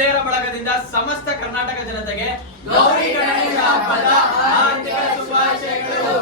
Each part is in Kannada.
ಗೆಳೆಯರ ಬಳಗದಿಂದ ಸಮಸ್ತ ಕರ್ನಾಟಕ ಜನತೆಗೆ ಗೌರಿ ಗಣೇಶ ಹಬ್ಬದ ಹಾರ್ದಿಕ ಶುಭಾಶಯಗಳು.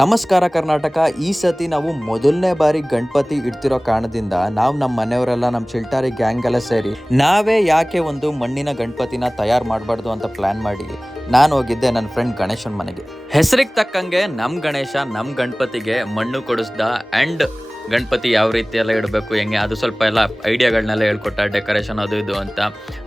ನಮಸ್ಕಾರ ಕರ್ನಾಟಕ. ಈ ಸತಿ ನಾವು ಮೊದಲನೇ ಬಾರಿ ಗಣಪತಿ ಇಡ್ತಿರೋ ಕಾರಣದಿಂದ ನಾವು ನಮ್ಮ ಮನೆಯವರೆಲ್ಲ ನಮ್ಮ ಚಿಲ್ಟಾರಿ ಗ್ಯಾಂಗ್ ಎಲ್ಲ ಸೇರಿ ನಾವೇ ಯಾಕೆ ಒಂದು ಮಣ್ಣಿನ ಗಣಪತಿನ ತಯಾರು ಮಾಡಬಾರ್ದು ಅಂತ ಪ್ಲಾನ್ ಮಾಡಿ ನಾನು ಹೋಗಿದ್ದೆ ನನ್ನ ಫ್ರೆಂಡ್ ಗಣೇಶನ್ ಮನೆಗೆ. ಹೆಸರಿಗೆ ತಕ್ಕಂಗೆ ನಮ್ಮ ಗಣೇಶ ನಮ್ಮ ಗಣಪತಿಗೆ ಮಣ್ಣು ಕೊಡಿಸ್ದ ಅಂಡ್ ಗಣಪತಿ ಯಾವ ರೀತಿ ಎಲ್ಲ ಇಡಬೇಕು ಹೆಂಗೆ ಅದು ಸ್ವಲ್ಪ ಎಲ್ಲ ಐಡಿಯಾಗಳನ್ನೆಲ್ಲ ಹೇಳ್ಕೊಟ್ಟ, ಡೆಕೋರೇಷನ್ ಅದು ಇದು ಅಂತ.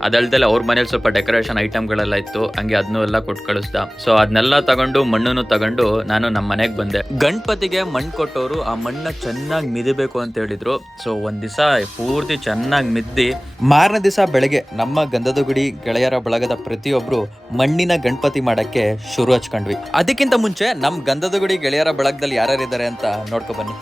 ಅದಲ್ದಲ್ಲ ಅವ್ರ ಮನೇಲಿ ಸ್ವಲ್ಪ ಡೆಕೋರೇಷನ್ ಐಟಮ್ಗಳೆಲ್ಲ ಇತ್ತು, ಹಂಗೆ ಅದನ್ನೂ ಎಲ್ಲ ಕೊಟ್ಟು ಕಳಿಸ್ದ. ಸೊ ಅದನ್ನೆಲ್ಲ ತಗೊಂಡು ಮಣ್ಣನ್ನು ತಗೊಂಡು ನಾನು ನಮ್ಮ ಮನೆಗೆ ಬಂದೆ. ಗಣಪತಿಗೆ ಮಣ್ಣು ಕೊಟ್ಟವರು ಆ ಮಣ್ಣ ಚೆನ್ನಾಗಿ ಮಿದಬೇಕು ಅಂತ ಹೇಳಿದ್ರು. ಸೊ ಒಂದ್ ದಿವಸ ಪೂರ್ತಿ ಚೆನ್ನಾಗಿ ಮಿದ್ದಿ ಮಾರನೇ ದಿವಸ ಬೆಳಗ್ಗೆ ನಮ್ಮ ಗಂಧದ ಗುಡಿ ಗೆಳೆಯರ ಬಳಗದ ಪ್ರತಿಯೊಬ್ರು ಮಣ್ಣಿನ ಗಣಪತಿ ಮಾಡಕ್ಕೆ ಶುರು ಹಚ್ಕೊಂಡ್ವಿ. ಅದಕ್ಕಿಂತ ಮುಂಚೆ ನಮ್ಮ ಗಂಧದ ಗುಡಿ ಗೆಳೆಯರ ಬಳಗದಲ್ಲಿ ಯಾರ್ಯಾರಿದ್ದಾರೆ ಅಂತ ನೋಡ್ಕೊ ಬನ್ನಿ.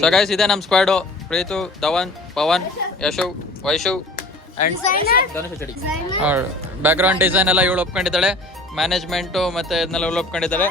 ಸೊ ಗೈಸ್, ಇದೆ ನಮ್ಮ squad. Preethu, Dhawan, Pavan, Yashu, Vaishu and Dhanush. Background design ಎಲ್ಲ ಇವಳು ಒಪ್ಕೊಂಡಿದ್ದಾಳೆ, ಮ್ಯಾನೇಜ್ಮೆಂಟು ಮತ್ತೆ ಇದನ್ನೆಲ್ಲ ಇವಳು ಒಪ್ಕೊಂಡಿದ್ದಾಳೆ.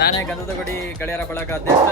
ನಾನೇ ಗಂಧದ ಗುಡಿ ಗೆಳೆಯರ ಬಳಗ ಅಧ್ಯಕ್ಷ,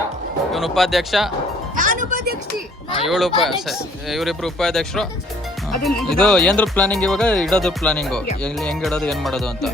ಇವನು ಉಪಾಧ್ಯಕ್ಷ, ಇವರಿಬ್ರು ಉಪಾಧ್ಯಕ್ಷರು. ಇದು ಏನ್ರ ಪ್ಲಾನಿಂಗ್, ಇವಾಗ ಇಡೋದು ಪ್ಲಾನಿಂಗು, ಹೆಂಗ್ ಇಡೋದು ಏನ್ ಮಾಡೋದು ಅಂತ.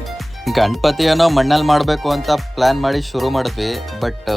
ಗಣಪತಿಯನ್ನು ಮಣ್ಣಲ್ಲಿ ಮಾಡಬೇಕು ಅಂತ ಪ್ಲಾನ್ ಮಾಡಿ ಶುರು ಮಾಡಿದ್ವಿ. ಬಟ್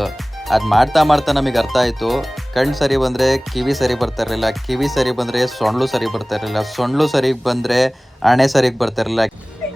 ಅದು ಮಾಡ್ತಾ ನಮಗೆ ಅರ್ಥ ಆಯಿತು, ಕಣ್ಣು ಸರಿ ಬಂದರೆ ಕಿವಿ ಸರಿ ಬರ್ತಾ ಇರಲಿಲ್ಲ, ಕಿವಿ ಸರಿ ಬಂದರೆ ಸೊಂಡ್ಲು ಸರಿ ಬರ್ತಾ ಇರಲಿಲ್ಲ, ಸೊಂಡ್ಲು ಸರಿ ಬಂದರೆ ಹಣೆ ಸರಿಗೆ ಬರ್ತಾ ಇರಲಿಲ್ಲ.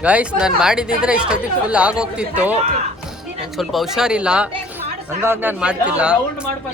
ಗೈಸ್, ನಾನು ಮಾಡಿದ್ದಿದ್ರೆ ಇಷ್ಟೊತ್ತಿಗೆ ಫುಲ್ ಆಗೋಗ್ತಿತ್ತು. ನಾನು ಸ್ವಲ್ಪ ಹುಷಾರಿಲ್ಲ, ಹಂಗಾಗಿ ನಾನು ಮಾಡ್ತಿಲ್ಲ.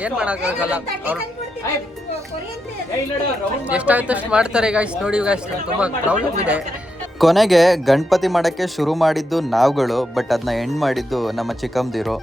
ಏನು ಮಾಡೋಕ್ಕಾಗಲ್ಲ, ಅವ್ರು ಎಷ್ಟಾಯ್ತಷ್ಟು ಮಾಡ್ತಾರೆ. ಗೈಸ್ ನೋಡಿ ಗೈಸ್, ತುಂಬ ಪ್ರಾಬ್ಲಮ್ ಇದೆ. ಕೊನೆಗೆ ಗಣಪತಿ ಮಾಡೋಕ್ಕೆ ಶುರು ಮಾಡಿದ್ದು ನಾವುಗಳು, ಬಟ್ ಅದನ್ನ ಎಂಡ್ ಮಾಡಿದ್ದು ನಮ್ಮ ಚಿಕ್ಕಮ್ಮದಿರು.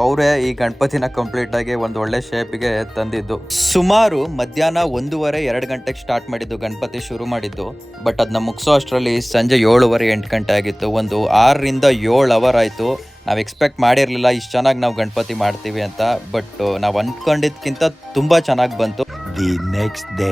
ಅವರೇ ಈ ಗಣಪತಿನ ಕಂಪ್ಲೀಟ್ ಆಗಿ ಒಂದು ಒಳ್ಳೆ ಶೇಪಿಗೆ ತಂದಿದ್ದು. ಸುಮಾರು ಮಧ್ಯಾಹ್ನ 1:30-2 ಗಂಟೆಗೆ ಸ್ಟಾರ್ಟ್ ಮಾಡಿದ್ದು ಗಣಪತಿ ಶುರು ಮಾಡಿದ್ದು. ಬಟ್ ಅದನ್ನ ಮುಗಿಸೋ ಅಷ್ಟರಲ್ಲಿ ಸಂಜೆ 7:30-8 ಗಂಟೆ ಆಗಿತ್ತು. ಒಂದು 6-7 ಅವರ್ ಆಯಿತು. ನಾವು ಎಕ್ಸ್ಪೆಕ್ಟ್ ಮಾಡಿರಲಿಲ್ಲ ಇಷ್ಟು ಚೆನ್ನಾಗಿ ನಾವು ಗಣಪತಿ ಮಾಡ್ತೀವಿ ಅಂತ. ಬಟ್ ನಾವು ಅಂದ್ಕೊಂಡಿದ್ದಕ್ಕಿಂತ ತುಂಬ ಚೆನ್ನಾಗಿ ಬಂತು. ದಿ ನೆಕ್ಸ್ಟ್ ಡೇ,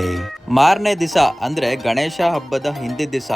ಮಾರನೇ ದಿವಸ ಅಂದರೆ ಗಣೇಶ ಹಬ್ಬದ ಹಿಂದಿನ ದಿವಸ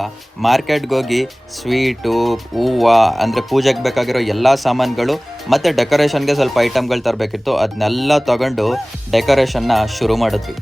ಮಾರ್ಕೆಟ್ಗೆ ಹೋಗಿ ಸ್ವೀಟು, ಹೂವು ಅಂದರೆ ಪೂಜೆಗೆ ಬೇಕಾಗಿರೋ ಎಲ್ಲ ಸಾಮಾನುಗಳು ಮತ್ತು ಡೆಕೋರೇಷನ್ಗೆ ಸ್ವಲ್ಪ ಐಟಮ್ಗಳು ತರಬೇಕಿತ್ತು. ಅದನ್ನೆಲ್ಲ ತಗೊಂಡು ಡೆಕೋರೇಷನ್ನ ಶುರು ಮಾಡಿದ್ವಿ.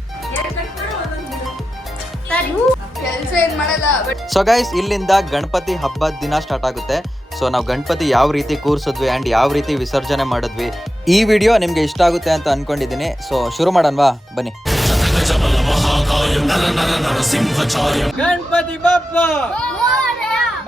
ಸೊ ಗೈಸ್, ಇಲ್ಲಿಂದ ಗಣಪತಿ ಹಬ್ಬದ ದಿನ ಸ್ಟಾರ್ಟ್ ಆಗುತ್ತೆ. ಸೊ ನಾವು ಗಣಪತಿ ಯಾವ ರೀತಿ ಕೂರಿಸಿದ್ವಿ ಆ್ಯಂಡ್ ಯಾವ ರೀತಿ ವಿಸರ್ಜನೆ ಮಾಡಿದ್ವಿ, ಈ ವಿಡಿಯೋ ನಿಮಗೆ ಇಷ್ಟ ಆಗುತ್ತೆ ಅಂತ ಅಂದ್ಕೊಂಡಿದ್ದೀನಿ. ಸೊ ಶುರು ಮಾಡೋಣವಾ, ಬನ್ನಿ. ಗಣಪತಿ ಬಪ್ಪ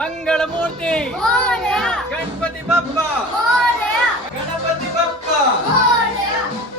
ಮಂಗಳ ಮೂರ್ತಿ, ಗಣಪತಿ ಬಪ್ಪ, ಗಣಪತಿ ಬಪ್ಪ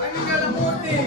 ಮಂಗಳ ಮೂರ್ತಿ.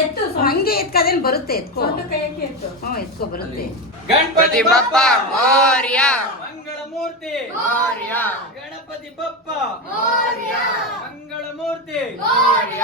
ಎತ್ತು ಹಂಗೆ ಎತ್ಕದೇನು ಬರುತ್ತೆ, ಎತ್ಕೋ ಎತ್ಕೋ ಬರುತ್ತೆ. ಗಣಪತಿ ಬಪ್ಪ ಮೋರ್ಯ, ಮಂಗಳ ಮೂರ್ತಿ ಮೋರ್ಯ, ಗಣಪತಿ ಬಪ್ಪ ಮೋರ್ಯ, ಮಂಗಳ ಮೂರ್ತಿ ಮೋರ್ಯ.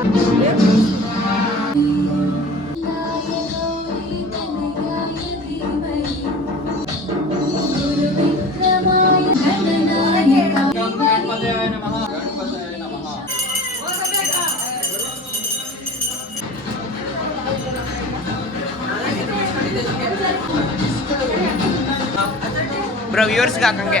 ಬ್ರೋ ವ್ಯೂವರ್ಸ್ಗೆ ಹಾಕಂಗೆ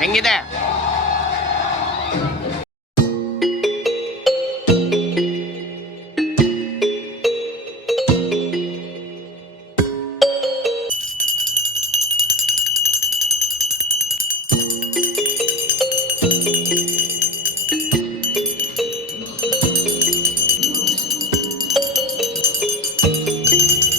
ಹೆಂಗಿದೆ?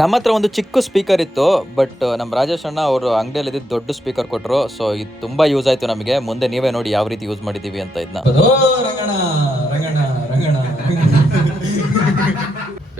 ನಮ್ಮ ಹತ್ರ ಒಂದು ಚಿಕ್ಕ ಸ್ಪೀಕರ್ ಇತ್ತು, ಬಟ್ ನಮ್ಮ ರಾಜೇಶ್ ಅಣ್ಣ ಅವರು ಅಂಗಡಿಯಲ್ಲಿ ಇದ್ದಿದ್ದು ದೊಡ್ಡ ಸ್ಪೀಕರ್ ಕೊಟ್ಟರು. ಸೊ ಇದು ತುಂಬ ಯೂಸ್ ಆಯಿತು ನಮಗೆ. ಮುಂದೆ ನೀವೇ ನೋಡಿ ಯಾವ ರೀತಿ ಯೂಸ್ ಮಾಡಿದ್ದೀವಿ ಅಂತ ಇದನ್ನ.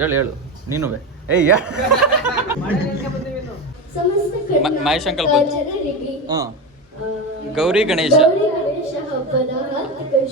ಹೇಳು ನೀನು ಮಹೇಶ್ ಅಂಕಲ್ ಹಾಂ ಗೌರಿ ಗಣೇಶ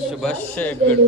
ಶುಭಾಶಯಗಳು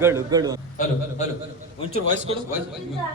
ಗಳು ಗಳು. ಹಲೋ ಹಲೋ ಹಲೋ ಒಂಚೂರು ವಾಯ್ಸ್ ಕೊಡು,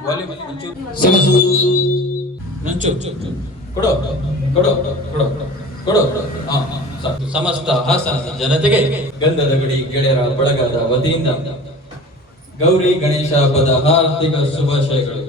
ವಾಲ್ಯೂಮ್ ಒಂಚೂರು ಕೊಡು ಕೊಡು ಕೊಡು ಕೊಡು. ಸಮಸ್ತ ಹಾಸನದ ಜನತೆಗೆ ಗಂಧದ ಗಡಿ ಗೆಳೆಯರ ಬಳಗದ ವತಿಯಿಂದ ಗೌರಿ ಗಣೇಶ ಹಬ್ಬದ ಹಾರ್ದಿಕ ಶುಭಾಶಯಗಳು.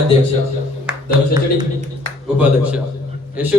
ಅಧ್ಯಕ್ಷ ಧನುಷ ಚಡಿ, ಉಪಾಧ್ಯಕ್ಷ ಯಶು,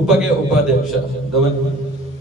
ಉಪಗೆ ಉಪಾಧ್ಯಕ್ಷ ಧವನ್,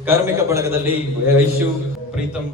ಕಾರ್ಮಿಕ ಬಳಗದಲ್ಲಿ ಐಶು, ಪ್ರೀತಮ್,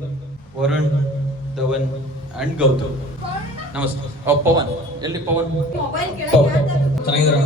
ವರುಣ್, ಧವನ್ ಅಂಡ್ ಗೌತಮ್. ನಮಸ್ತೆ. ಪವನ್ ಎಲ್ಲಿ? ಪವನ್ ಚೆನ್ನಾಗಿದ್ದಾರೆ.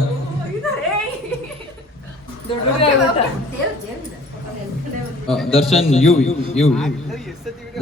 ದರ್ಶನ್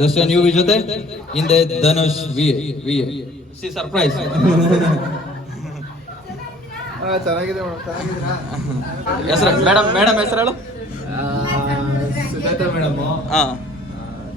ದರ್ಶನ್ ಯುವಿ ಜೊತೆ ಹಿಂದೆ ಧನುಷ್ ವಿ ಸಿ ಸರ್ಪ್ರೈಸ್. ಹೆಸರು ಮೇಡಮ್ ಹೆಸರು ಸುಜಾತಾ ಮೇಡಮ್,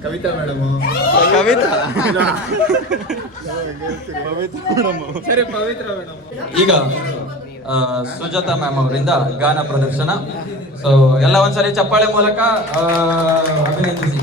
ಕವಿತಾ ಮೇಡಮ್, ಸರಿ ಪವಿತ್ರ ಮೇಡಮ್. ಈಗ ಸುಜಾತಾ ಮ್ಯಾಮ್ ಅವರಿಂದ ಗಾನ ಪ್ರದರ್ಶನ. ಸೊ ಎಲ್ಲ ಒಂದ್ಸರಿ ಚಪ್ಪಾಳೆ ಮೂಲಕ ಅಭಿನಂದಿಸಿ.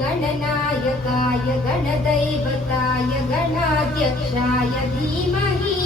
ಗಣನಾಯಕಾಯ ಗಣದೈವತಾಯ ಗಣಾಧ್ಯಕ್ಷಾಯ ಧೀಮಹಿ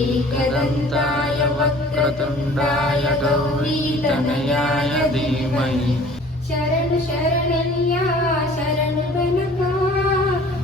ಏಕದಂತಾಯ ವಕ್ರತುಂಡಾಯ ಗೌರೀತನಯಾಯ ಧೀಮಹಿ. ಶರಣು ಶರಣಯ್ಯ ಶರಣು ಬೆನಕ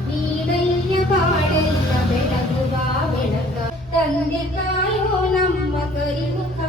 ನೀನಯ್ಯ ಬಾಳೆಲ್ಲ ಬೆಳಗುವ ಬೆಳಕ ತಂದೆ ತಾಯೋ ನಮ್ಮ ಕರಿಮುಖ.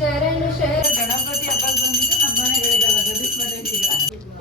ಶರಣು ಶರಣ. ಗಣಪತಿ ಹಬ್ಬಕ್ಕೆ ಬಂದಿದ್ದು ನಮ್ಮ ಮನೆಗಳಿಗೆಲ್ಲ ಗದಿಸ್ ಮನೆಗೆ.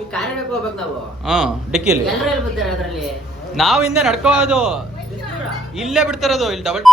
ಈ ಕಾರ್ಯಕ್ಕೆ ಹೋಗ್ಬೇಕು ನಾವು. ಡಿಕ್ಕಿಲಿ ಎಲ್ಲರೂ ಬರ್ತಾರೆ ಅದರಲ್ಲಿ. ನಾವು ಹಿಂದೆ ನಡ್ಕೋದು, ಇಲ್ಲೇ ಬಿಡ್ತಾರದು. ಇಲ್ಲಿ ಡಬಲ್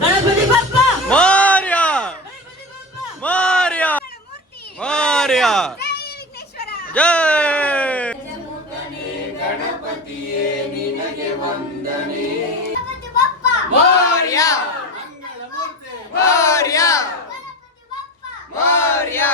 ಗಣಪತಿ ಬಪ್ಪ ಮಾರ್ಯಾ ಮಾರ್ಯಾ ಮಾರ್ಯಾ ಜೈ ಗಣಪತಿಯೇ ನಿನಗೆ ವಂದನೆ. ಮಾರ್ಯಾ ಮಾರ್ಯಾ ಮಾರ್ಯಾ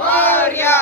ಮಾರ್ಯಾ.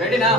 ರೆಡಿನಾ?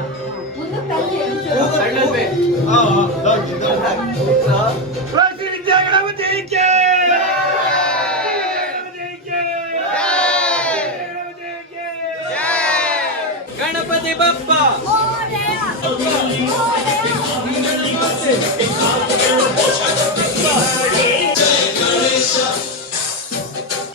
ಗಣಪತಿ ಬಪ್ಪ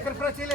ಗಣಪತಿ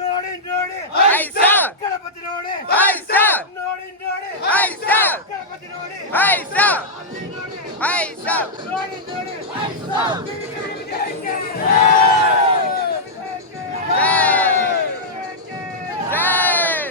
ನೋಡಿ ನೋಡಿ ಗಣಪತಿ ನೋಡಿ ನೋಡಿ ನೋಡಿ ಗಣಪತಿ ನೋಡಿ ನೋಡಿ ನೋಡಿ. ಜೈ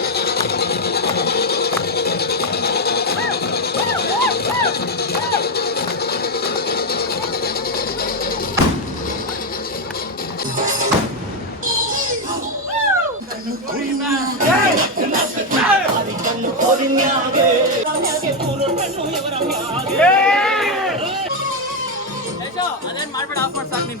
ಅದೇನ್ ಮಾಡ್ಬೇಡ, ಆಫ್ ಮಾಡಿ ಸಾಕು ನೀನ್.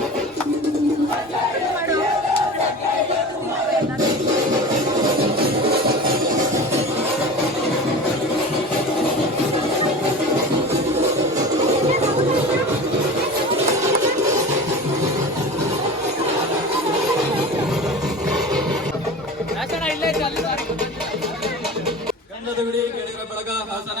ಗಂಧದ ಗುಡಿ ಕೇಳಿರ ಬಳಗ ಹಾಸನ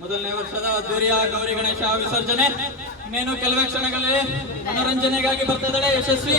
ಮೊದಲನೇ ವರ್ಷದ ಅದ್ದೂರಿಯ ಗೌರಿ ಗಣೇಶ ವಿಸರ್ಜನೆ ಇನ್ನೇನು ಕೆಲವೇ ಕ್ಷಣಗಳಲ್ಲಿ ಮನೋರಂಜನೆಗಾಗಿ ಬರ್ತದೆ ಯಶಸ್ವಿ.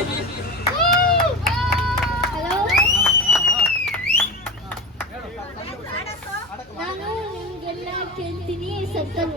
ನಾನು ನಿಮ್ಗೆಲ್ಲ ಕೇಳ್ತೀನಿ ಸರ್ಕಲ್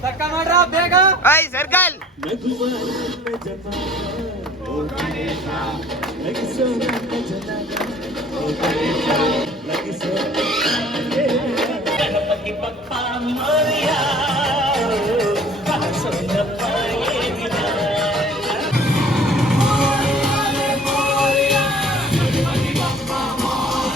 ಸರ್ಕಲ್ ಮಾಡ್ರ ಬೇಗ. Circle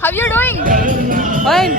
How you doing? Fine.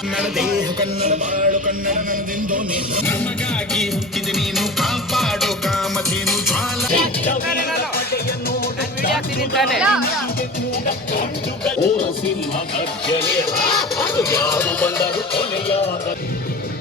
Kannada ದೇಹ ಕನ್ನಡ ಬಾಳು ಕನ್ನಡ ನನ್ನದೆಂದೋ ನೀನು ನಮಗಾಗಿ ಹುಟ್ಟಿದ ನೀನು ಕಾಪಾಡು ಕಾಮಧೇನು ಜ್ವಾಲ ಸಿಂಹ ಗರ್ಜನೆ ಯಾರು ಬಂದರು ಕೊನೆಯಾದ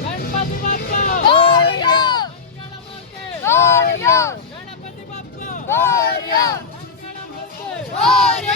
ಗಣಪತಿ ಬಪ್ಪ ಗೌರ್ಯ ಗೌರ್ಯ ಗಣಪತಿ ಬಪ್ಪ ಗೌರ್ಯ ಗೌರ್ಯ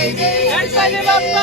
ಗಣಪತಿ ಬಪ್ಪ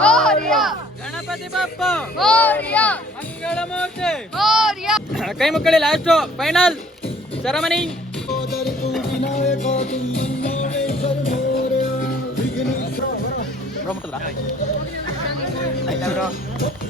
ಮೋರ್ಯ ಗಣಪತಿ ಬಪ್ಪ ಮೋರ್ಯ ಮಂಗಳಮೂರ್ತಿ ಮೋರ್ಯ ಕೈ ಮುಕ್ಕಳಿ ಲಾಸ್ಟ್ ಫೈನಲ್ ಸೆರೆಮನಿ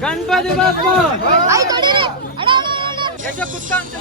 ಗಣಪತಿ ಬಪ್ಪ ಯಶೋ ಕುತ್ತ ಅಂತ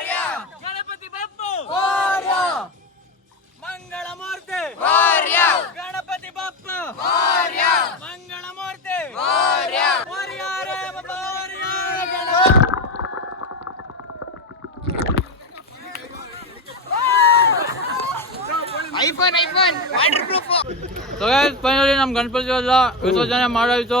ಫೈನಲಿ ನಮ್ ಗಣಪತಿ ಎಲ್ಲ ವಿಸರ್ಜನೆ ಮಾಡಾಯ್ತು.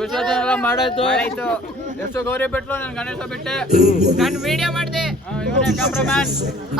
ವಿಸರ್ಜನೆ ಎಲ್ಲ ಮಾಡಾಯ್ತು. ಎಷ್ಟು ಗೌರಿ ಬಿಟ್ಲು, ನಾನು ಗಣೇಶ ಬಿಟ್ಟೆ. ನಾನು ವಿಡಿಯೋ ಮಾಡಿದೆ. ಇವನೇ ಕ್ಯಾಮ್ರಾಮ್ಯಾನ್.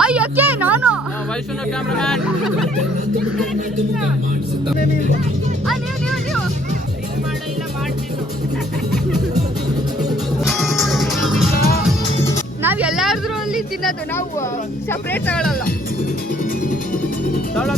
ಅಯ್ಯಕ್ಕೆ ನಾನು ವೈಷ್ಣು ಕ್ಯಾಮ್ರಾಮ್ಯಾನ್. ನೀವು ನಾವ್ ಎಲ್ಲಾದ್ರಲ್ಲಿ ತಿನ್ನೋದು, ನಾವು ಸಪ್ರೇಟ್ ತಗೊಳಲ್ಲ. ತೊಳ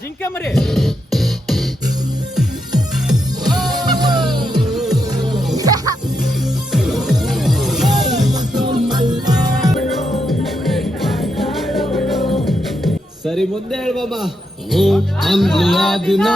ಜಿಂಕೆ ಮರಿ. ಸರಿ ಮುಂದೆ ಹೇಳ ಬಾಬಾ. ಅಂದ್ರು ಆ ದಿನ,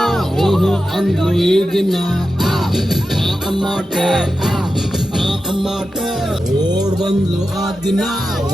ಓಹೋ ಅಂದ್ರು ಈ ದಿನ, ಅಮ್ಮಾಟೆ ಓಡ್ ಬಂದ್ಲು ಆ ದಿನ,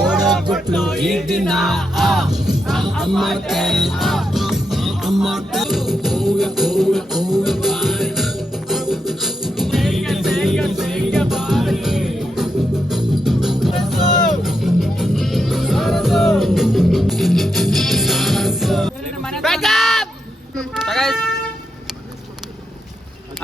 ಓಡಾಕ್ಬಿಟ್ಲು ಈ ದಿನ, ಅಮ್ಮಾಟೆ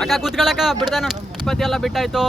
ಅಕ್ಕ ಕೂತ್ಕೊಳ್ಳಕ್ಕ ಬಿಡ್ತಾನ. ಗಣಪತಿ ಎಲ್ಲ ಬಿಟ್ಟಾಯ್ತು,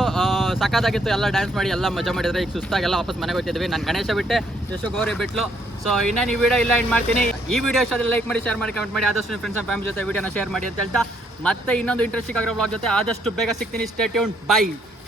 ಸಖತ್ತಾಗಿತ್ತು. ಎಲ್ಲ ಡ್ಯಾನ್ಸ್ ಮಾಡಿ ಎಲ್ಲ ಮಜಾ ಮಾಡಿದ್ರೆ. ಈಗ ಸುಸ್ತಾಗೆಲ್ಲ ವಾಪಸ್ ಮನೆಗೆ ಹೋಗ್ತಿದ್ವಿ. ನಾನು ಗಣೇಶ ಬಿಟ್ಟೆ, ಜಸ್ಟ್ ಗೌರಿ ಬಿಟ್ಲು. ಸೊ ಇನ್ನೇನು ಈ ವಿಡಿಯೋ ಇಲ್ಲ ಎಂಡ್ ಮಾಡ್ತೀನಿ. ಈ ವಿಡಿಯೋ ಇಷ್ಟ ಲೈಕ್ ಮಾಡಿ, ಶೇರ್ ಮಾಡಿ, ಕಮೆಂಟ್ ಮಾಡಿ. ಆದಷ್ಟು ಫ್ರೆಂಡ್ಸ್ ಅಂಡ್ ಫ್ಯಾಮಿಲಿ ಜೊತೆ ವಿಡಿಯೋನ ಶೇರ್ ಮಾಡಿ ಅಂತ ಹೇಳ್ತಾ, ಮತ್ತೆ ಇನ್ನೊಂದು ಇಂಟ್ರೆಸ್ಟಿಂಗ್ ಆಗಿರೋ ಬ್ಲಾಗ್ ಜೊತೆ ಆದಷ್ಟು ಬೇಗ ಸಿಗ್ತೀನಿ. Stay tuned. By.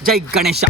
Jai Ganesha.